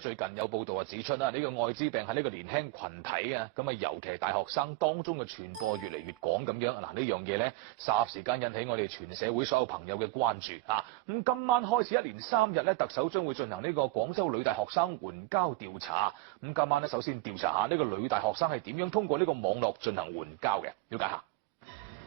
最近有報道指出啦，呢個艾滋病喺呢個年輕群體啊，咁啊尤其係大學生當中嘅傳播越嚟越廣咁樣。嗱，呢樣嘢咧，霎時間引起我哋全社會所有朋友嘅關注啊！咁今晚開始一連3日咧，特首將會進行呢個廣州女大學生援交調查。咁今晚咧，首先調查下呢個女大學生係點樣通過呢個網絡進行援交嘅，了解下。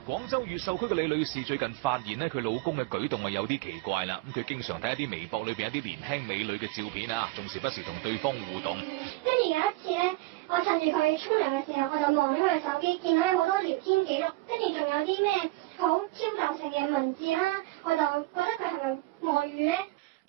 廣州越秀區嘅李女士最近發現咧，佢老公嘅舉動有啲奇怪啦。咁佢經常睇一啲微博裏邊一啲年輕美女嘅照片啊，仲時不時同對方互動。跟住有一次咧，我趁住佢沖涼嘅時候，我就望咗佢嘅手機，見到有好多聊天記錄，跟住仲有啲咩好挑逗性嘅文字啦，我就覺得佢係咪外遇咧？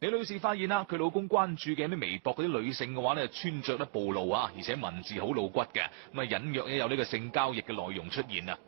李女士發現啦，佢老公關注嘅啲微博嗰啲女性嘅話咧，穿着得暴露啊，而且文字好露骨嘅，咁啊隱約咧有呢個性交易嘅內容出現啊。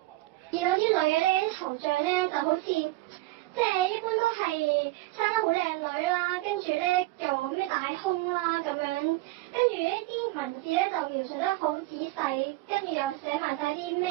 見到啲女嘅咧，啲頭像咧就好似即係一般都係生得好靚女啦，跟住咧又咩大胸啦咁樣，跟住呢啲文字咧就描述得好仔細，跟住又寫埋晒啲咩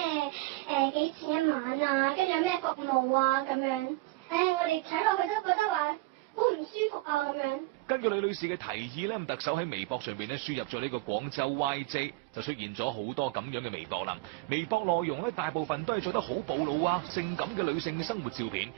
幾錢一晚啊，跟住有咩服務啊咁樣，我哋睇落去都覺得話好唔舒服啊咁樣。根據李女士嘅提議咧，特首喺微博上邊咧輸入咗呢個廣州 YJ， 就出現咗好多咁樣嘅微博啦。微博內容咧大部分都係做得好暴露啊，性感嘅女性嘅生活照片，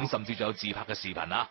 咁甚至仲有自拍嘅視頻啊。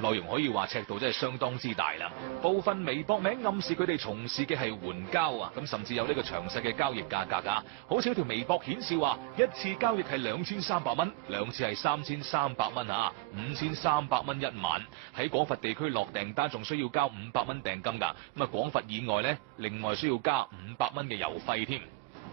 內容可以話尺度真係相當之大啦，部分微博名暗示佢哋從事嘅係援交啊，咁甚至有呢個詳細嘅交易價格啊，好似一條微博顯示話，一次交易係2300蚊，2次係3300蚊啊，5300蚊一晚。喺廣佛地區落訂單仲需要交500蚊訂金㗎，咁啊廣佛以外咧，另外需要加500蚊嘅郵費添。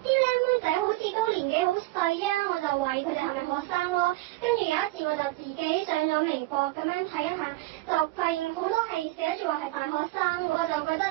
啲靚妹仔好似都年紀好細啊，我就懷疑佢哋係咪學生咯。跟住有一次我就自己上咗微博咁樣睇一下，就發現好多係寫住話係大學生，我就覺得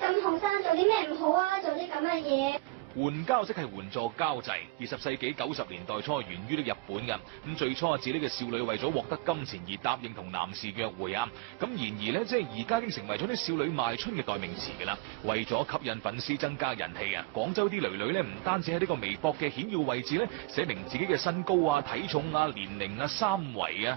咁後生做啲咩唔好啊，做啲咁嘅嘢。援交即係援助交際，20世紀90年代初源於呢日本嘅，咁最初指呢個少女為咗獲得金錢而答應同男士約會啊，咁然而呢，即係而家已經成為咗啲少女賣春嘅代名詞㗎啦。為咗吸引粉絲增加人氣啊，廣州啲女女呢唔單止喺呢個微博嘅顯要位置呢寫明自己嘅身高啊、體重啊、年齡啊、三圍啊，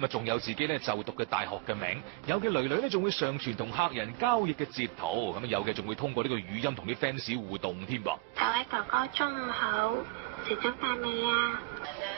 咁啊仲有自己呢就讀嘅大學嘅名，有嘅女女呢仲會上傳同客人交易嘅截圖，咁有嘅仲會通過呢個語音同啲 fans 互動添噃。哥哥中午好，食咗飯未啊？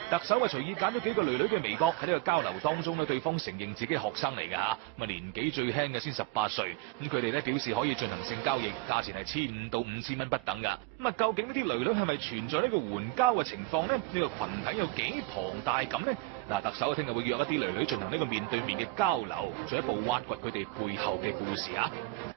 特首隨意揀咗幾個女女嘅微博，喺呢個交流當中咧，對方承認自己係學生嚟㗎嚇，咁啊年紀最輕嘅先18歲，咁佢哋咧表示可以進行性交易，價錢係1500到5000蚊不等㗎。咁啊，究竟呢啲女女係咪存在呢個援交嘅情況呢？呢個群體有幾龐大咁呢？嗱，特首聽日會約一啲女女進行呢個面對面嘅交流，進一步挖掘佢哋背後嘅故事啊！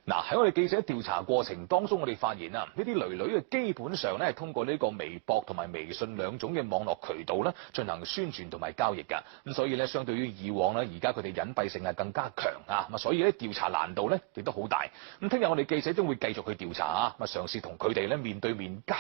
嗱，喺我哋記者調查過程當中，我哋發現啊，呢啲女女嘅基本上咧係通過呢個微博同埋微信兩種嘅網絡渠道咧進行宣傳同埋交易㗎。咁所以咧，相對於以往咧，而家佢哋隱蔽性係更加強啊！咁所以咧調查難度咧亦都好大。咁聽日我哋記者都會繼續去調查啊，咁嘗試同佢哋咧面對面交